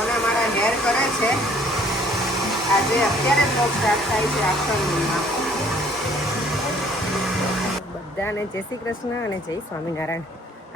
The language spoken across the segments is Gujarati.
મોના મારા હેર કરે છે. આજે અત્યારે બ્લોગ સ્ટાર્ટ થાય છે આફ્ટરનૂનમાં. બધાને જય શ્રી કૃષ્ણ અને જય સ્વામિનારાયણ.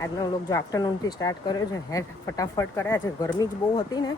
આજનો બ્લોગ જો આફ્ટરનૂનથી સ્ટાર્ટ કર્યો છે. હેર ફટાફટ કર્યા છે. ગરમી જ બહુ હતી ને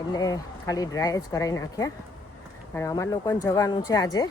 એટલે ખાલી ડ્રાય જ કરાવી નાખ્યા. અને અમારા લોકોને જવાનું છે આજે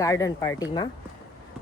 ગાર્ડન પાર્ટીમાં.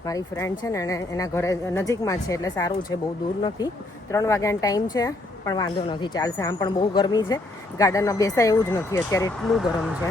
મારી ફ્રેન્ડ છે ને એના ઘરે નજીકમાં છે એટલે સારું છે, બહુ દૂર નથી. 3 વાગ્યાનો ટાઈમ છે પણ વાંધો નથી, ચાલશે. આમ પણ બહુ ગરમી છે, ગાર્ડનમાં બેસાય એવું જ નથી અત્યારે, એટલું ગરમ છે.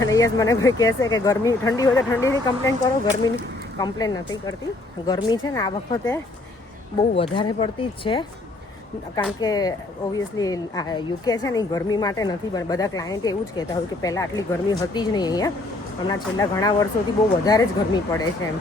અને યસ મને કોઈ કહેશે કે ગરમી ઠંડી હોય તો ઠંડીની કમ્પ્લેન કરો, ગરમીની કમ્પ્લેન નથી કરતી. ગરમી છે ને આ વખતે બહુ વધારે પડતી જ છે, કારણ કે ઓબ્વિયસલી યુકે છે ને એ ગરમી માટે નથી. બધા ક્લાયન્ટ એવું જ કહેતા હોય કે પહેલાં આટલી ગરમી હતી જ નહીં અહીંયા, હમણાં છેલ્લા ઘણા વર્ષોથી બહુ વધારે જ ગરમી પડે છે એમ.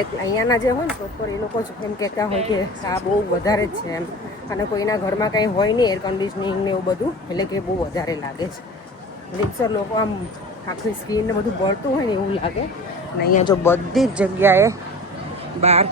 એટલે અહીંયાના જે હોય ને પ્રોપર એ લોકો જ એમ કહેતા હોય કે આ બહુ વધારે જ છે એમ. અને કોઈના ઘરમાં કંઈ હોય નહીં એર કન્ડિશનિંગ ને એવું બધું, એટલે કે બહુ વધારે લાગે છે. રીતસર લોકો આમ આખી સ્કીનને બધું બળતું હોય ને એવું લાગે. અને અહીંયા જો બધી જ જગ્યાએ બહાર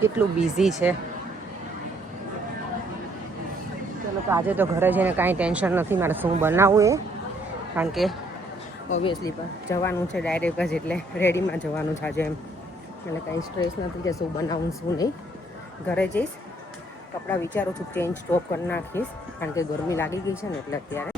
કેટલું બિઝી છે. ચલો તો આજે તો ઘરે જઈને કાંઈ ટેન્શન નથી મારે શું બનાવવું એ, કારણ કે ઓબ્વિયસલી જવાનું છે ડાયરેક્ટ જ, એટલે રેડીમાં જવાનું છે આજે એમ. એટલે કાંઈ સ્ટ્રેસ નથી કે શું બનાવું શું નહીં. ઘરે જઈશ, કપડાં વિચારું છું ચેન્જ સ્ટોપ કરી નાખીશ, કારણ કે ગરમી લાગી ગઈ છે ને એટલે અત્યારે.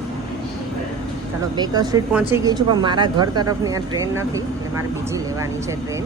ચાલો બેકર સ્ટ્રીટ પહોંચી ગઈ છું, પણ મારા ઘર તરફની આ ટ્રેન નથી એટલે મારે બીજી લેવાની છે ટ્રેન.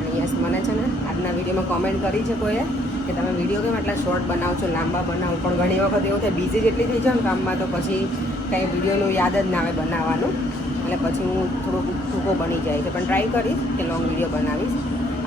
અને યસ મને છે ને આજના વિડીયોમાં કોમેન્ટ કરી છે કોઈએ કે તમે વિડીયો કેમ આટલા શોર્ટ બનાવો છો, લાંબા બનાવો. પણ ઘણી વખત એવું થાય બિઝી જેટલી થઈ જાઉં ને કામમાં તો પછી કંઈ વિડીયોનું યાદ જ ના આવે બનાવવાનું, અને પછી હું થોડુંક ટૂંકો બની જાય છે. પણ ટ્રાય કરીશ કે લોંગ વિડીયો બનાવીશ.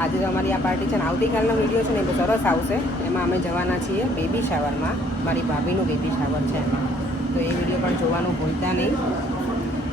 આજે તો અમારી આ પાર્ટી છે ને, આવતીકાલનો વિડીયો છે ને એ બહુ સરસ આવશે. એમાં અમે જવાના છીએ બેબી શાવરમાં, મારી ભાભીનું બેબી શાવર છે એમાં. તો એ વિડીયો પણ જોવાનું ભૂલતા નહીં.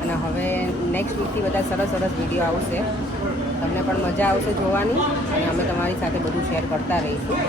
અને હવે નેક્સ્ટ વીકથી બધા સરસ સરસ વિડીયો આવશે, તમને પણ મજા આવશે જોવાની, અને અમે તમારી સાથે બધું શેર કરતા રહીશું.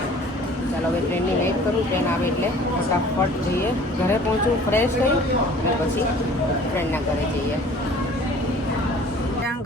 ચાલો હવે ટ્રેનની વેઇટ કરું, ટ્રેન આવે એટલે ફટાફટ જઈએ, ઘરે પહોંચું, ફ્રેશ થઈ અને પછી ફ્રેન્ડના ઘરે જઈએ.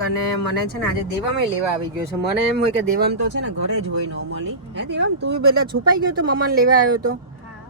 અને મને છે ને આજે દેવામાં લેવા આવી ગયો છે. મને એમ હોય કે દેવામ તો છે ને ઘરે જ હોય નોર્મલી. હે દેવામ, તું પહેલાં છુપાઈ ગયો તો મમ્માને લેવા આવ્યો તો?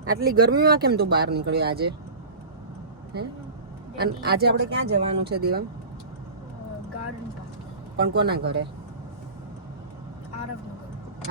આટલી ગરમીમાં કેમ તું બહાર નીકળ્યો આજે? હે, અને આજે આપણે ક્યાં જવાનું છે દેવામ? પણ કોના ઘરે?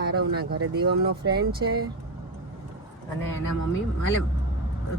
આરવના ઘરે. દેવમનો ફ્રેન્ડ છે અને એના મમ્મી, એટલે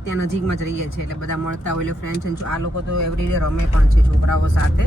ત્યાં નજીકમાં જ રહીએ છીએ એટલે બધા મળતા હોય એટલે ફ્રેન્ડ છે. આ લોકો તો એવરીડે રમે પણ છે છોકરાઓ સાથે.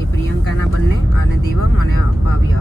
એ પ્રિયંકાના બંને અને દેવમ અને ભવ્ય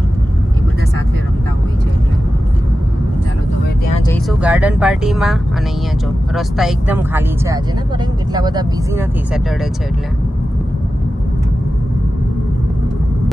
એ બધા સાથે રમતા હોય છે. એટલે ચાલો તો હવે ત્યાં જઈશું ગાર્ડન પાર્ટીમાં. અને અહીંયા જો રસ્તા એકદમ ખાલી છે આજે ને, પર એટલા બધા બિઝી નથી, સેટરડે છે એટલે.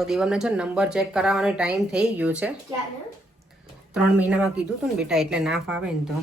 દેવમને છે નંબર ચેક કરાવવાનો ટાઈમ થઈ ગયો છે. 3 મહિનામાં કીધું હતું ને બેટા, એટલે ના ફાવે ને તો.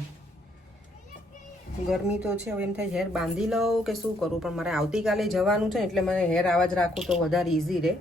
ગરમી તો છે, હવે એમ થાય હેર બાંધી લઉં કે શું કરું, પણ મારે આવતીકાલે જવાનું છે એટલે મને હેર આવા જ રાખું તો વધારે ઇઝી રહે.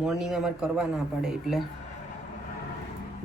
મોર્નિંગમાં મારે કરવા ના પડે એટલે.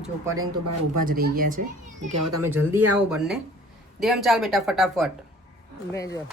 જો પરેંગ તો બહાર ઊભા જ રહી ગયા છે કે હવે તમે જલ્દી આવો બંને. દેવમ ચાલ બેટા ફટાફટ. મેં જો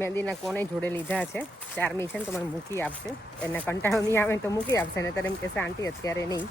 મહેંદીના કોને જોડે લીધા છે. ચારમી છે ને તો મને મૂકી આપશે, એને કંટાળો નહીં આવે તો મૂકી આપશે. ને ત્યારે એમ કહેશે આંટી અત્યારે નહીં,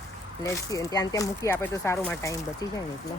લેટસી ત્યાં મૂકી આપે તો સારું, મારો ટાઈમ બચી જાય ને એટલો.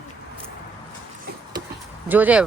જોજે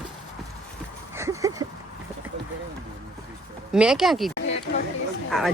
મેં ક્યાં કીધું.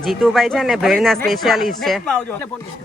જીતુભાઈ છે ને ભેળના સ્પેશિયાલિસ્ટ છે.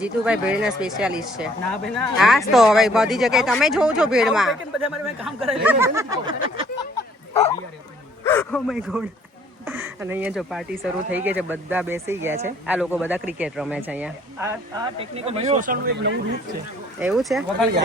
જીતુભાઈ ભેળના સ્પેશિયાલિસ્ટ છે. હા તો હવે બધી જગ્યાએ તમે જોવો છો ભેળમાં. Oh my God. અને અહીંયા જો પાર્ટી શરૂ થઈ ગઈ છે, બધા બેસી ગયા છે. આ લોકો બધા ક્રિકેટ રમે છે અહીંયા. એવું છે?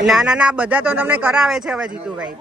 ના ના ના, બધા તો તમને કરાવે છે હવે જીતુભાઈ.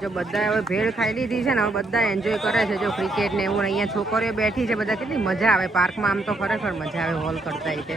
જો બધા હવે ભેળ ખાઈ લીધી છે ને, હવે બધા એન્જોય કરે છે જો ક્રિકેટ ને એવું. અહીંયા છોકરીઓ બેઠી છે, બધા કેટલી મજા આવે પાર્કમાં. આમ તો ખરેખર મજા આવે હોલ કરતા રીતે.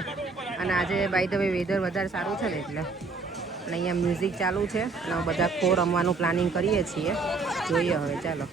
અને આજે બાય ધ વે વેધર વધારે સારું છે ને એટલે. અને અહીંયા મ્યુઝિક ચાલુ છે અને બધા ખો રમવાનું પ્લાનિંગ કરીએ છીએ. જોઈએ હવે ચાલો.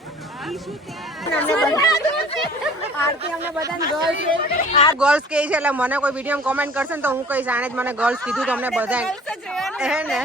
ગર્લ્સ કહે છે એટલે મને કોઈ વિડીયો કોમેન્ટ કરશે ને તો હું કહીશ આણે જ મને ગર્લ્સ કીધું તમને બધા. હે ને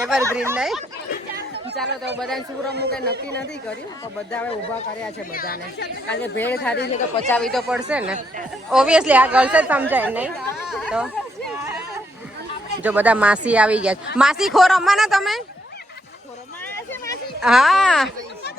એવરગ્રીન નહીં. ચાલો તો બધાને શું રમવું કંઈ નક્કી નથી કર્યું, તો બધા હવે ઊભા કર્યા છે બધાને, કારણ કે ભેળ ખાધી છે તો પચાવી તો પડશે ને. ઓબ્વિયસલી આ ગર્લ્સ જ સમજાય નહીં તો. જો બધા માસી આવી ગયા. માસી ખો રમવાના તમે? હા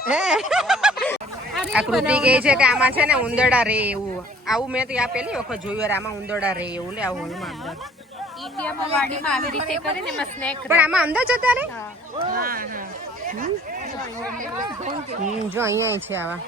આ કૃતિ કહે છે કે આમાં છે ને ઉંદરડા રે એવું. આવું મેં તો આ પહેલી વખત જોયું. આમાં ઉંદરડા રે એવું. લે આવું હોલમાં અંદર ઇન્ડિયામાં વાડીમાં આવી રીતે કરે ને એમાં સ્નેક. પણ આમાં અંદર જતા રે. જો અહીંયા છે આવા.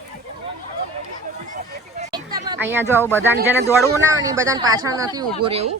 અહીંયા જો આવું બધાને જેને દોડવું ના હોય ને બધાને પાછળ નથી ઊભું રહેવું.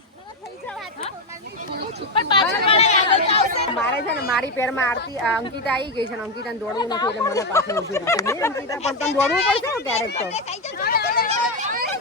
મારે છે ને મારી પેરમાં આરતી અંકિતા આવી ગઈ છે ને અંકિતાને દોડવું નથી એટલે મને પાછળ ઊભી રાખે. નહીં અંકિતા પણ તને દોડવું પડશે ને ક્યારેક તો.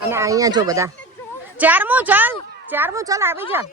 અને અહીંયા જો બધા ચારમું ચાલ આવી જા.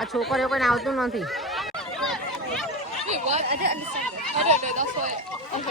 આ છોકરીઓ કોઈને આવતું નથી.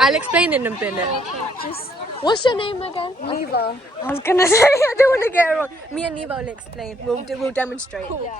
I'll explain in a minute. What's your name again? Neva. I was gonna say, I don't want to get it wrong. Me and Neva will explain. We'll demonstrate. Cool. Yeah.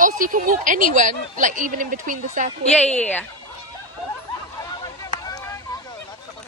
Oh, so you can walk anywhere, like even in between the circles? Yeah.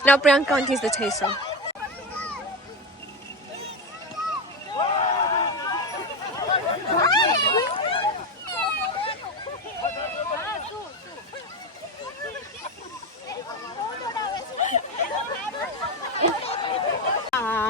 Now Priyanka auntie's the taster.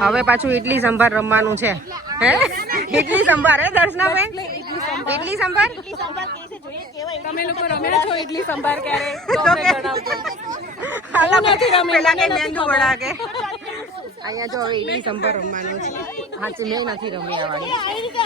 હવે પાછું ઇડલી સંભાર રમવાનું છે. હે ઇડલી સંભાર હે દર્શનાબેન? ઇડલી સંભાર તમે લોકો રમ્યા છો ઇડલી સંભાર ક્યારે? પેલા કઈ મેંદુ વડા કે અહીંયા જો હવે ઇડલી સંભાર રમવાનું છે. હાચી મેં નથી રમી આ વાળી.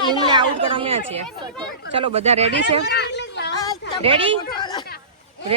એમને આઉટ તો રમ્યા છે. ચલો બધા રેડી છે? Ready? No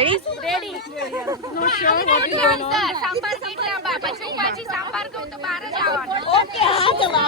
sure what is going on. સંભાર કેટલા બાબા છે પાછી સંભાર કહું તો બહાર જ આવવાનું. ઓકે હા ચલો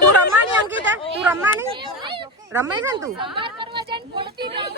તું રમવાની અંકિતા? તું રમવાની? રમે છે ને તું? સંભાર કરવા જઈને પડતી રહી.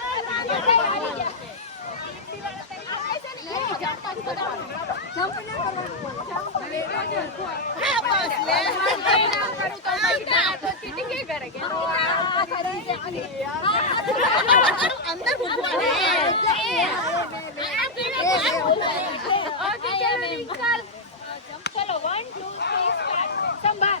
ચલો 1 2 3 સ્ટાર્ટ. સંભાર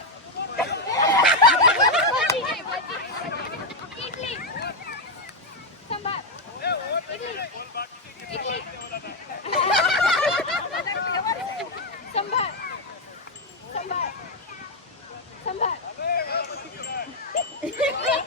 ઇડલી સંભાર ઇડલી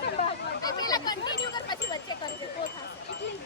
સંભાર પેલા કન્ટિન્યુ કર પછી વચ્ચે કરી દે તો થશે. ઇડલી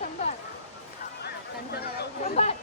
સંભાર સંભાર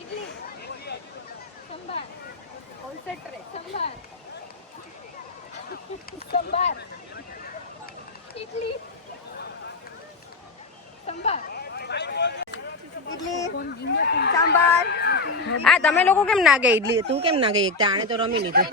ઇડલી સંભાર કોન્સન્ટ્રેટ સંભાર ઇડલી સંભાર આ તમે લોકો કેમ ના ગઈ ઇડલી? તું કેમ ના ગઈ? એકતા આણે તો રમી લીધું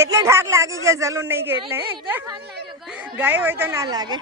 એટલે ઠાક લાગી ગયો. સલૂન નહીં ગઈ એટલે ગઈ હોય તો ના લાગે.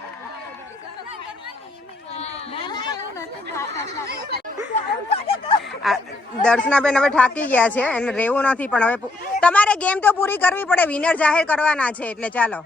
દર્શનાબેન હવે થાકી ગયા છે એને રહેવું નથી પણ હવે તમારે ગેમ તો પૂરી કરવી પડે. વિનર જાહેર કરવાના છે એટલે ચાલો.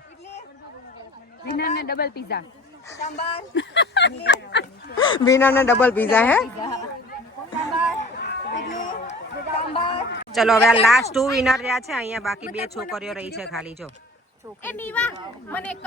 વિનરને ડબલ પિઝા વિનરને ડબલ પિઝા હે. ચલો હવે આ લાસ્ટ 2 વિનર રહ્યા છે. અહીંયા બાકી 2 છોકરીઓ રહી છે ખાલી. જો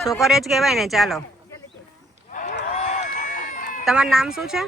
છોકરીઓ જ કહેવાય ને. ચાલો તમારું નામ શું છે?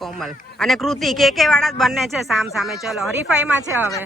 કોમલ અને કૃતિ. કે વાળા જ બંને છે સામ સામે. ચલો હરીફાઈમાં છે હવે.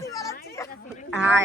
હા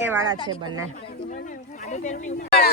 કે વાળા છે બંને.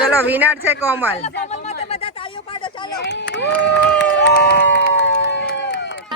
ચલો વિનર છે કોમલ.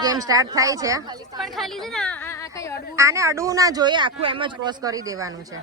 ગેમ સ્ટાર્ટ થાય છે. પણ ખાલી છે ને આ કઈ અડવું આને અડવું ના જોઈએ. આખું એમ જ ક્રોસ કરી દેવાનું છે.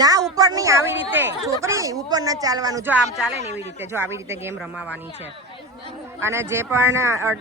ના ઉપર નહીં. આવી રીતે છોકરી ઉપર ન ચાલવાનું. જો આમ ચાલે ને એવી રીતે. જો આવી રીતે ગેમ રમાવાની છે. અને જે પણ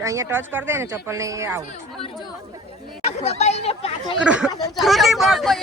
અહીંયા ટચ કરી દે ને ચપ્પલ ને એ આઉટ.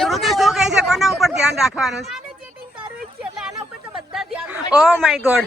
કૃતિ શું કહે છે? કોના ઉપર ધ્યાન રાખવાનું છે? ઓ માય ગોડ,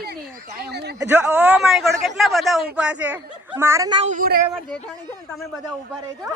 જો ઓ માય ગોડ કેટલા બધા ઊભા છે. મારે ના ઊભું રહે, પણ જેઠાણી છે ને તમે બધા ઊભા રહેજો.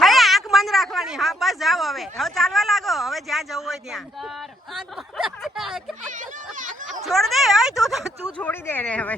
ભાઈ આંખ બંધ રાખવાની. હા બસ જાઓ, હવે ચાલવા લાગો. હવે જ્યાં જવું હોય ત્યાં છોડ દે. ઓય તું છોડી દે રે હવે.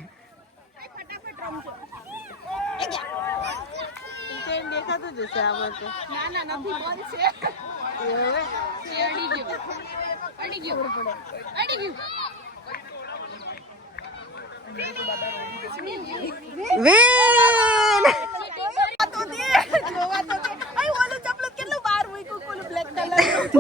દેખાતું જ હશે આ બધું. ના નથી બંધ છે.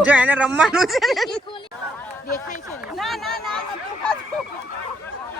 જો એને રમવાનું છે.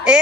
એ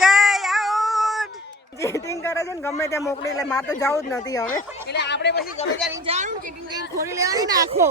ગઈ આઉટ. ચીટિંગ કરે છે ને ગમે ત્યાં મોકલી લે. મારે તો જવું જ નથી હવે. એટલે આપણે પછી ગમે ત્યાં જવાનું, ચીટિંગ કરીને ખોલી લેવાની નાખો.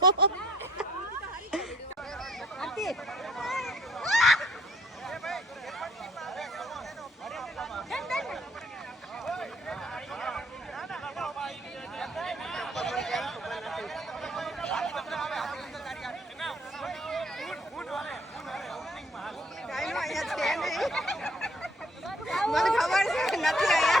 મને ખબર છે નથી આયા.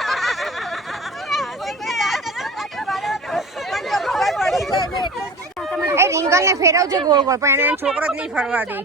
રિંકલ ને ફેરવજો ગોળ ગોળ, પણ એને છોકરો જ નહીં ફરવા દે.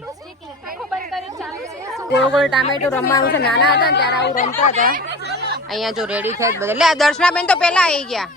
ગોળ ગોળ ટામેટું રમવાનું છે. નાના હતા ને ત્યારે આવું રમતા હતા. અહીંયા જો રેડી થાય બધા. લે દર્શનાબેન તો પેલા આવી ગયા.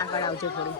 આગળ આવજો થોડું.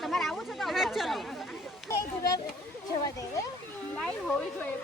તમારે આવું છે તો જવા દે. લાઈન હોવી જોઈએ.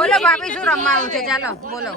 બોલો ભાભી શું રમવાનું છે? ચાલો બોલો.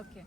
ઓકે,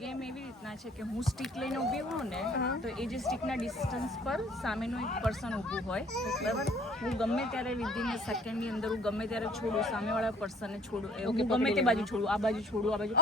ગેમ એવી રીતના છે કે હું સ્ટિક લઈને ઊભી હોઉં ને તો એ જે સ્ટિકના ડિસ્ટન્સ પર સામેનું એક પર્સન ઊભું હોય, બરાબર. હું ગમે ત્યારે વિધિન સેકન્ડની અંદર હું ગમે ત્યારે છોડું, સામેવાળા પર્સનને છોડું. હું ગમે તે બાજુ છોડું, આ બાજુ છોડું, આ બાજુ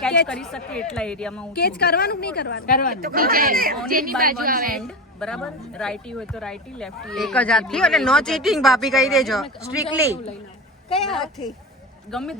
કેચ કરી શકે એટલા એરિયામાં હું કેચ કરવાનું નહીં કરવાનું જેની બાજુ આવે, બરાબર. રાઈટી હોય તો રાઈટી, લેફ્ટી એક જ હાથથી. એટલે નો ચીટિંગ ભાભી કહી દેજો સ્ટ્રિક્ટલી. કયા હાથથી? ગમે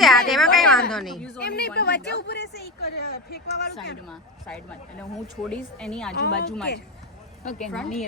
તે હાથ, એમાં કઈ વાંધો નહીં. એમને વચ્ચે ઊભું રહેશે, એક ફેંકવા વાળું સાઈડમાં અને હું છોડીશ એની આજુબાજુમાં જ. ઓકે,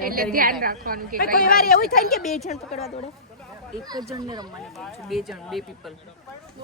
એટલે ધ્યાન રાખવાનું કે કોઈ વાર એવું થાય કે બે જણ પકડવા દોડે. એક જ જણને રમવાની ગેમ છે. બે જણ, બે પીપલ,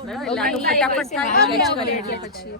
બરાબર. લાડુ ફટાફટ થાય કેચ કરે એટલે પછી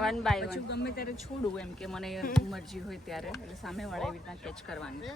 વન બાય વન ગમે ત્યારે છોડું એમ કે મને મરજી હોય ત્યારે. એટલે સામેવાળા એવી રીતના કેચ કરવાની.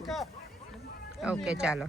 ઓકે ચાલો.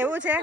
એવું છે?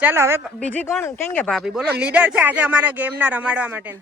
ચાલો હવે બીજી કોણ કેમ કે ભાભી બોલો લીડર છે આજે અમારા ગેમ ના રમાડવા માટે.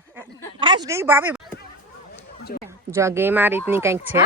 ભાભી જો ગેમ આ રીતની કંઈક છે.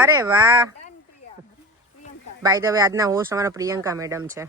અરે વાહ. બાય ધ વે આજના હોસ્ટ અમારા પ્રિયંકા મેડમ છે.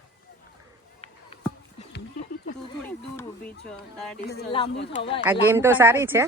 આ ગેમ તો સારી છે.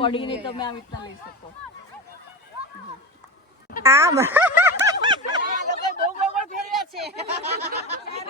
પડીને તમે આવી રીતના લઈ શકો. આમ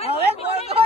હવે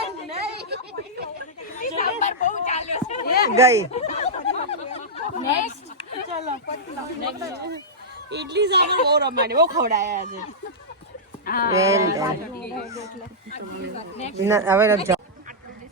ગઈ ઇડલી સામે બહુ રમાડી બહુ ખવડાયા હવે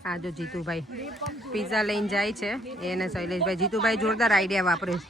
આ જો જીતુભાઈ પિઝા લઈને જાય છે એને શૈલેષભાઈ જીતુભાઈ જોરદાર આઈડિયા વાપરે છે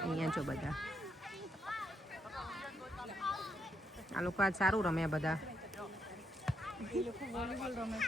અહીંયા છો બધા આ લોકો આજ સારું રમ્યા બધા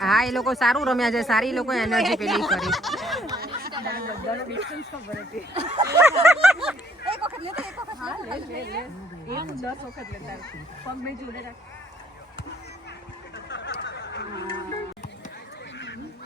હા એ લોકો સારું રમ્યા છે સારી લોકો એનર્જી પેલી કરી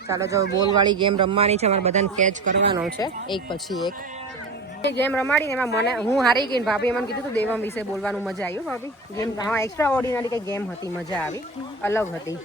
ચાલો જો બોલ વાળી ગેમ રમવાની છે અમારે બધાને કેચ કરવાનો છે એક પછી એક ગેમ રમાડીને એમાં મને હું હારી ગઈ ભાભી મને કીધું તું દેવમ વિશે બોલવાનું મજા આવ્યું ભાભી ગેમ હા એક્સ્ટ્રા ઓર્ડિનરી કઈ ગેમ હતી મજા આવી અલગ હતી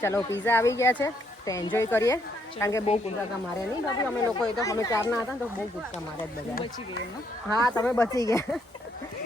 ચલો પિઝા આવી ગયા છે તો એન્જોય કરીએ કારણ કે બહુ કુદકા મારે નહીં ભાભી અમે લોકો તો અમે ચારના હતા તો બહુ કુદકા મારે જ બધા હા તમે બચી ગયા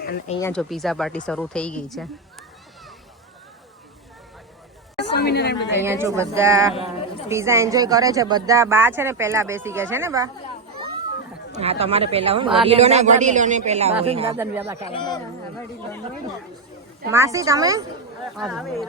અને અહીંયા જો પિઝા પાર્ટી શરૂ થઈ ગઈ છે અહીંયા જો બધા પિઝા એન્જોય કરે છે બધા બા છે ને પહેલા બેસી ગયા છે ને બા હા તમારે પેલા હોય વડીલોને પેલા હોય માસી તમે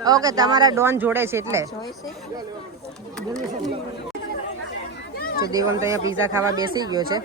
ઓકે તમારા ડોન જોડે છે એટલે તો દેવમ તો અહીંયા પિઝા ખાવા બેસી ગયો છે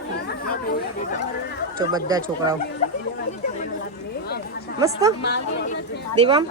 જો બધા છોકરાઓ મસ્ત દેવમ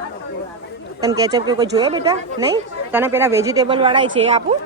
તને કેચઅપ કે કોઈ જોયો બેટા નહીં તને પેલા વેજીટેબલ વાળા છે આપું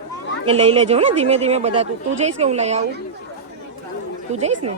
એ લઈ લેજો ને ધીમે ધીમે બધા તું જઈશ કે હું લઈ આવું તું જઈશ ને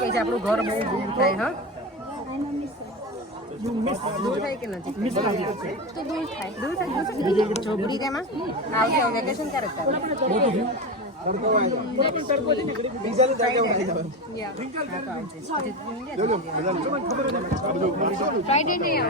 આપણું ઘર બહુ દૂર થાય હા દૂર થાય કે નથી દૂર થાય છોકરી તેમાં આવશે વેકેશન ક્યારે ફ્રાઈડે નહીં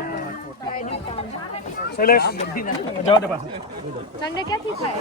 સન્ડે ક્યાંથી થાય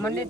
મંડે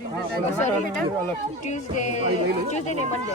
ટ્યુઝડે ને મંડે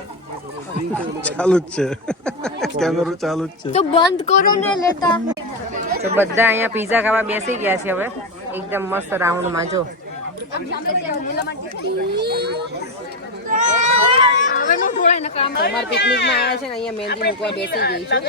ચાલુ જ છે કેમેરો ચાલુ જ છે તો બંધ કરો ને લેતા તો બધા અહીંયા પિઝા ખાવા બેસી ગયા છે હવે એકદમ મસ્ત રાઉન્ડમાં જો અમારે પિકનિકમાં આવ્યા છે ને અહીંયા મહેંદી મૂકવા બેસી ગઈ છું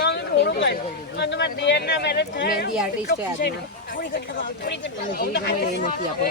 મહેંદી આર્ટિસ્ટ છે આજના જે ગમે એ મૂકી આપો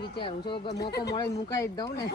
વિચારું છું મોકો મળે મુકાઈ જ દઉં ને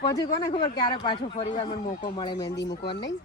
પછી કોને ખબર ક્યારે પાછો ફરી વાર મને મોકો મળે મહેંદી મૂકવાનું નહીં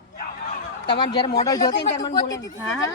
તમારે જયારે મોડલ જોતી ને ત્યારે મને બોલે હા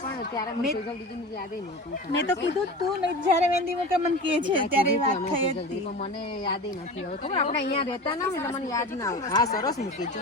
પણ ત્યારે મને સેજલ દીદીની યાદ નહોતી મેં તો કીધું તું ને જ્યારે મહેંદી મૂકે મને કહે છે ત્યારે વાત થઈ જલ્દી પણ મને યાદ નથી હવે ખબર આપણે અહીંયા રહેતા ના હોય એટલે મને યાદ ના આવે હા સરસ મૂકી છે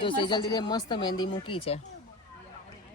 જો સેજલ દીદી મસ્ત મહેંદી મૂકી છે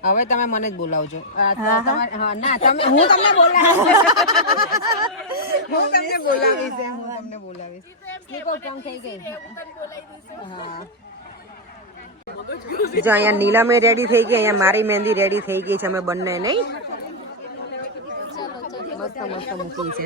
હવે તમે મને જ બોલાવજો ના તમે હું તમને બોલાવીશ હું તમને બોલાવીશ સ્લીપર કોણ થઈ ગઈ હા જો અહીંયા નીલામે રેડી થઈ ગઈ અહીંયા મારી મહેંદી રેડી થઈ ગઈ છે અમે બંને નહીં મસ્ત મસ્ત મૂકી છે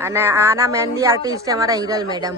અને આના મહેંદી આર્ટિસ્ટ છે અમારા હિરલ મેડમ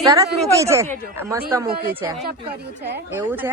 સરસ મૂકી છે મસ્ત મૂકી છે એવું છે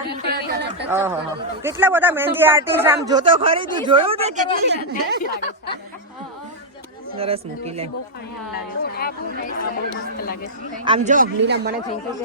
ઓહો કેટલા બધા મહેંદી આર્ટિસ્ટ આમ જોતો ખરી તું જોયું છે કેટલી સરસ મૂકી લે આમ જો લીલા મને થેન્ક યુ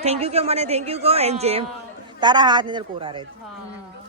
થેન્ક યુ કે મને થેન્ક યુ કહો એમ છે તારા હાથ નજર કોરા રહે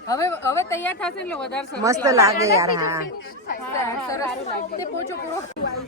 હવે તૈયાર થશે એટલે વધારે મસ્ત લાગે યાર હા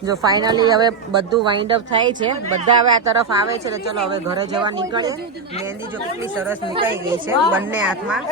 જો ફાઇનલી હવે બધું વાઇન્ડ અપ થાય છે બધા હવે આ તરફ આવે છે તો ચલો હવે ઘરે જવા નીકળીએ મહેંદી જો કેટલી સરસ મુકાઈ ગઈ છે બંને હાથમાં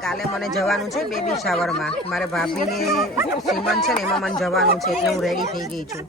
કાલે મને જવાનું છે બેબી શાવરમાં મારે ભાભીની શ્રીમંત છે ને એમાં મને જવાનું છે એટલે હું રેડી થઈ ગઈ છું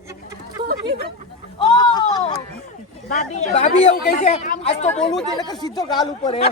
ભાભી એવું કહે છે આજ તો બોલવું છે નકર સીધો ગાલ ઉપર હે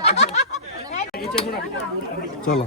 ચલો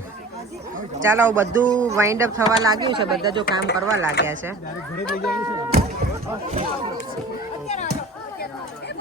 ચાલો બધું વાઇન્ડ અપ થવા લાગ્યું છે બધા જો કામ કરવા લાગ્યા છે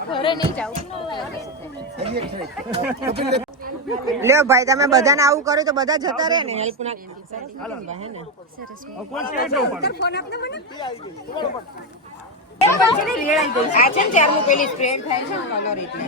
ઘરે નહીં જાઉં લ્યો ભાઈ તમે બધાને આવું કરો તો બધા જતા રહે ને હેલ્પ ના હે ને આ છે ને ચારમું પેલી સ્પ્રેડ થાય છે ને કલર એટલે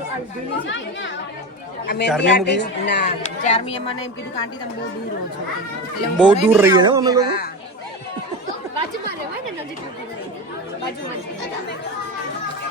આ મહેંદી આર્ટિસ્ટ ના ચારમી મને એમ કીધું કે આંટી તમે બહુ દૂર રહો છો એટલે બહુ દૂર રહીએ ને અમે લોકો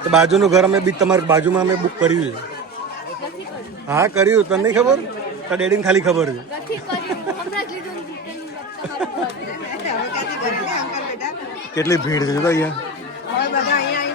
તો બાજુનું ઘર અમે બી તમારી બાજુમાં અમે બુક કર્યું છે હા કર્યું તને નહીં ખબર તો ડેડીને ખાલી ખબર છે કેટલી ભીડ છે જો અહીંયા હવે બધા અહીંયા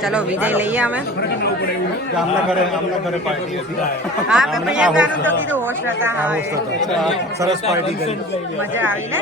ચલો વિજય લઈએ અમે આમના ઘરે પાર્ટી હતી હા પપૈયા ગાનું તો કીધું હોશ હતા હા સરસ પાર્ટી કરી મજા આવી ને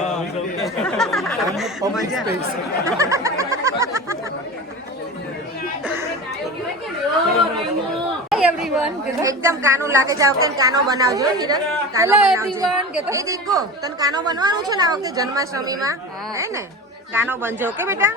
એકદમ કાનું લાગે છે આ વખતે કાનો બનાવજો કિરણ કાનો બનાવજો એ દીકો તને કાનો બનવાનું છે ને આ વખતે જન્માષ્ટમીમાં હે ને કાનો બનજો ઓકે બેટા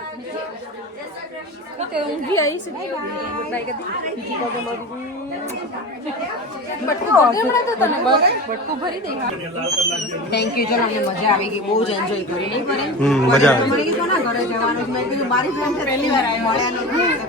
થેન્ક યુ ચલો અમને મજા આવી ગઈ બહુ જ એન્જોય કરી નહીં કરે મજા આવી મને કીધું ના ઘરે જવાનું છે મેં કીધું મારી ફ્રેન્ડ પહેલી વાર મળ્યા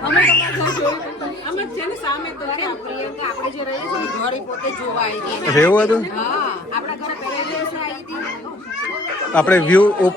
અમે છે ને સામે તો છે પ્રિયંકા આપણે જે રહીએ છીએ ઘરે પોતે જોવા આવી ગઈ રહેવું હતું હા આપણા ઘરે પહેલા દિવસે આવી હતી આપણે વ્યૂ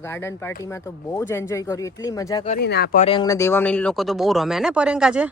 ગાર્ડન પાર્ટીમાં તો બહુ જ એન્જોય કર્યું એટલી મજા કરી ને આ પરેંગ ને દેવામની લોકો તો બહુ રમે ને પરેંગ આજે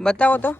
બતાવો તો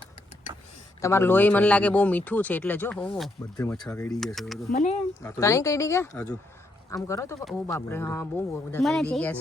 તમારું લોહી મને લાગે બહુ મીઠું છે એટલે જો હો બધે મચ્છરા કઈડી ગયા છે મને કઈ કઈડી ગયા આજો આમ કરો તો ઓ બાપરે હા બહુ બધા કઈડી ગયા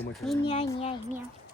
છે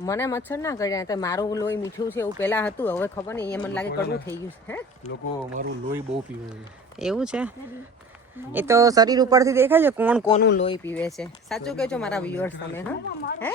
મને મચ્છર ના કર્યા તો મારું લોહી મીઠું છે એવું પેલા હતું હવે ખબર નહીં એ મને લાગે કડવું થઈ ગયું છે હે લોકો મારું લોહી બહુ પીવે છે એવું છે એ તો શરીર ઉપરથી દેખાય છે કોણ કોનું લોહી પીવે છે સાચું કહેજો મારા વ્યુઅર્સ તમે હા હે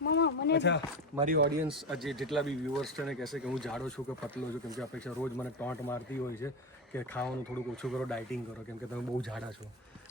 અચ્છા મારી ઓડિયન્સ જે જેટલા બી વ્યુઅર્સ છે ને કહેશે કે હું જાડો છું કે પતલો છું કેમ કે અપેક્ષા રોજ મને ટોન્ટ મારતી હોય છે કે ખાવાનું થોડુંક ઓછું કરો ડાયટિંગ કરો કેમ કે તમે બહુ જાડા છો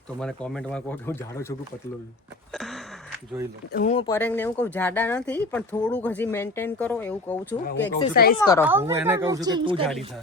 તો મને કોમેન્ટમાં કહો કે હું જાડો છું કે પતલો છું જોઈ લો હું પરેંગને એવું કહું જાડા નથી પણ થોડુંક હજી મેન્ટેન કરો એવું કહું છું કે એક્સરસાઇઝ કરો હું એને કહું છું કે તું જાડી થા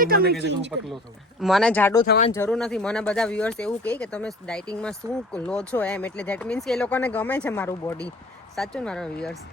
તું મને કહે છે કે હું પતલો થઉં મને જાડું થવાની જરૂર નથી મને બધા વ્યુઅર્સ એવું કહે કે તમે ડાયટિંગમાં શું લો છો એમ એટલે ધેટ મીન્સ કે એ લોકોને ગમે છે મારું બોડી સાચું મારા વ્યુઅર્સ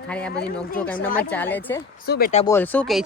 ખાલી આ બધી નોકઝોક એમનામાં જ ચાલે છે શું બેટા બોલ શું કહે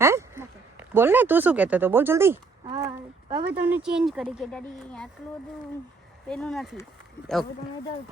હે બોલ ને તું શું કહેતો તો બોલ જલ્દી હવે તમને ચેન્જ કરી કે ડેડી આટલું બધું પેલું નથી હવે તમે દઉં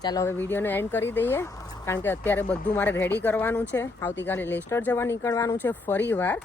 ચાલો હવે વિડીયોને એન્ડ કરી દઈએ કારણ કે અત્યારે બધું મારે રેડી કરવાનું છે આવતીકાલે લેસ્ટર જવા નીકળવાનું છે ફરી વાર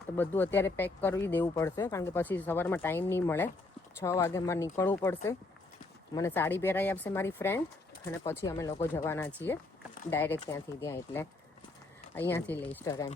તો બધું અત્યારે પેક કરી દેવું પડશે કારણ કે પછી સવારમાં ટાઈમ નહીં મળે 6 વાગે મારે નીકળવું પડશે મને સાડી પહેરાવી આપશે મારી ફ્રેન્ડ અને પછી અમે લોકો જવાના છીએ ડાયરેક્ટ ત્યાંથી ત્યાં એટલે અહીંયાથી લેસ્ટર એમ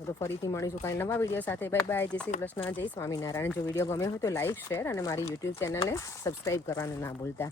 તો ફરીથી મળીશું કાંઈ નવા વિડીયો સાથે બાય બાય જય શ્રી કૃષ્ણ જય સ્વામિનારાયણ જો વિડીયો ગમ્યો હોય તો લાઈક શેર અને મારી યુટ્યુબ ચેનલને સબસ્ક્રાઈબ કરવાનું ના ભૂલતા